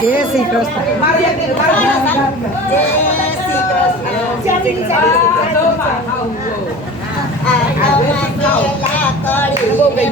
જય શ્રી કૃષ્ણ.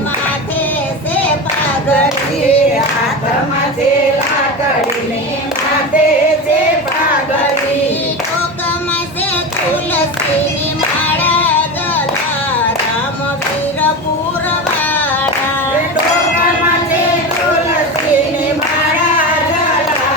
માથે સે પાઘડી હાથમાં છે લાકડી માથે છે પાઘડી ટોકમાં છે તુલસીની માળા જલા રામ વીર પુરવાળા ટોકમાં છે તુલસીની માળા જલા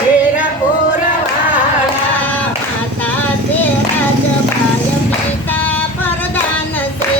વીર પુરવાળા માતા છે રાજભાઈ પિતા પ્રધાન છે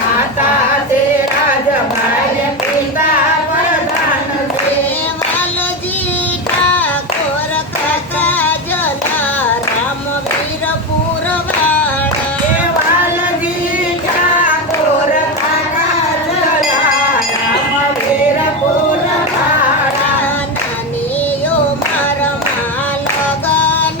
માતા છે રાજભાઈ પિતા પ્રધાન છે વાલજી ઠાકોર કાકા જલા રામ વીર પુરવાળા વાલજી ઠાકોર કાકા જલા રામ વીર પુરવાળા નાનીઓ મારમાં લગન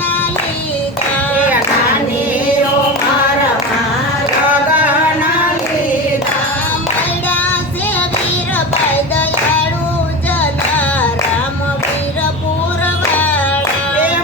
લીધા નાનીઓ મારમાં લગન લીધા મળ્યા છે વીરભાઈ દયાળુ જલા રામ વીર પુરવાળા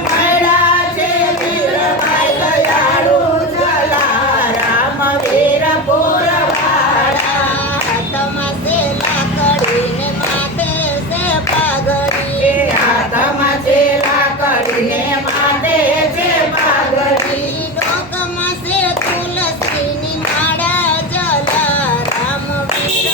મળ્યા છે વીરભાઈ દયાળુ જલા રામ વીર પુરવાળા હાથમાં છે લાકડી ને માથે છે પાઘડી હાથમાં છે લાકડી ને માથે છે પાઘડી ડોકમાં છે તુલસીની માળા જલા રામ વીર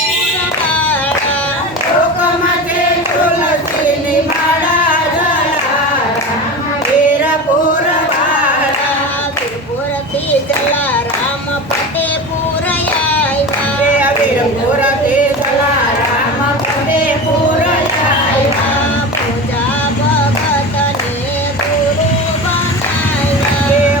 પુરવાળા ડોકમાં છે તુલસીની માળા જલા રામ વીર પુરવાળા વીરપુરથી જલા રામ ફતેપુર આવ્યા વીરપુરથી જલા રામ ફતેપુર આવ્યા પૂજા ભગતને ગુરુ બનાવ્યા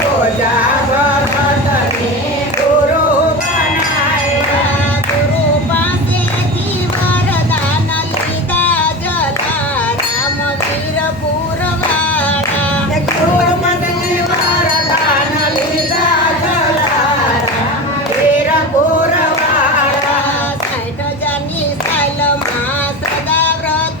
પૂજા ભગતને ગુરુ બનાવ્યા ગુરુ પાસેથી વરદાન લીધા જલા રામ વીર પુરવાળા ગુરુ પાસેથી વરદાન લીધા જલા રામ વીર પુરવાળા 60,000ની સાલમાં સદા વ્રત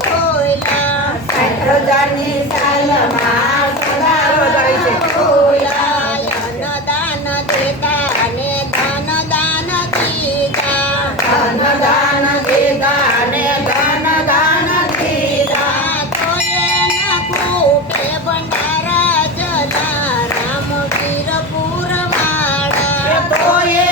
ખોયલા 60,000ની સાલમાં સદા વ્રત ખોયલા અન્નદાન દેતા અને ધનદાન દીધા ધનદાન દીધા અને ધનદાન દીધા તોય ન ખૂટે ભંડારા જલા રામ વીર પુરવાળા તોય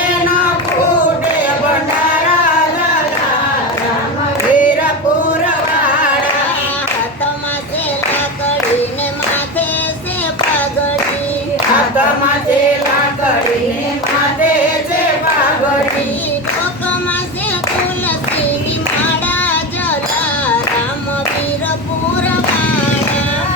ન ખૂટે ભંડારા જલા રામ વીર પુરવાળા હાથમાં છે લાકડી ને માથે છે પાઘડી હાથમાં છે લાકડી ને માથે છે પાઘડી ડોકમાં છે તુલસીની માળા જલા રામ વીર પુરવાળા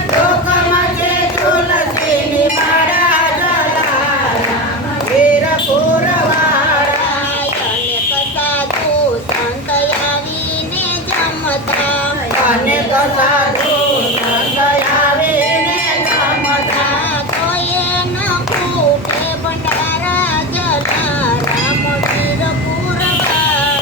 ડોકમાં છે તુલસીની માળા જલા રામ વીર પુરવાળા અનેક સાધુ સંત આવીને જમતા અનેક સાધુ સંત આવીને જમતા તોય ન ખૂટે ભંડારા જલા રામ વીર પુરવાળા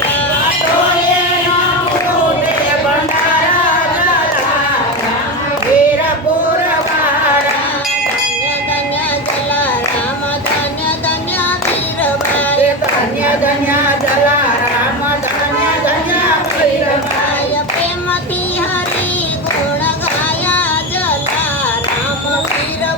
તોય ન ખૂટે ભંડારા જલા રામ વીર પુરવાળા ધન્ય ધન્ય જલા રામ ધન્ય ધન્ય વીરભાઈ ધન્ય ધન્ય જલા રામ ધન્ય ધન્ય વીરભાઈ પ્રેમથી હરી ગુણ ગાયા જલા રામ વીર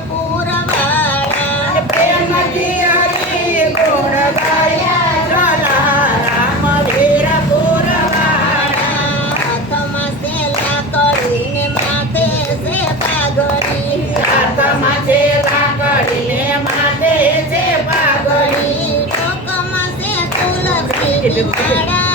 પુરવાળા પ્રેમથી હરી ગુણ ગાયા જલા રામ વીર પુરવાળા હાથમાં છે લાકડી ને માથે છે પાઘડી હાથમાં છે લાકડી ને માથે છે પાઘડી ડોકમાં છે તુલસીની માળા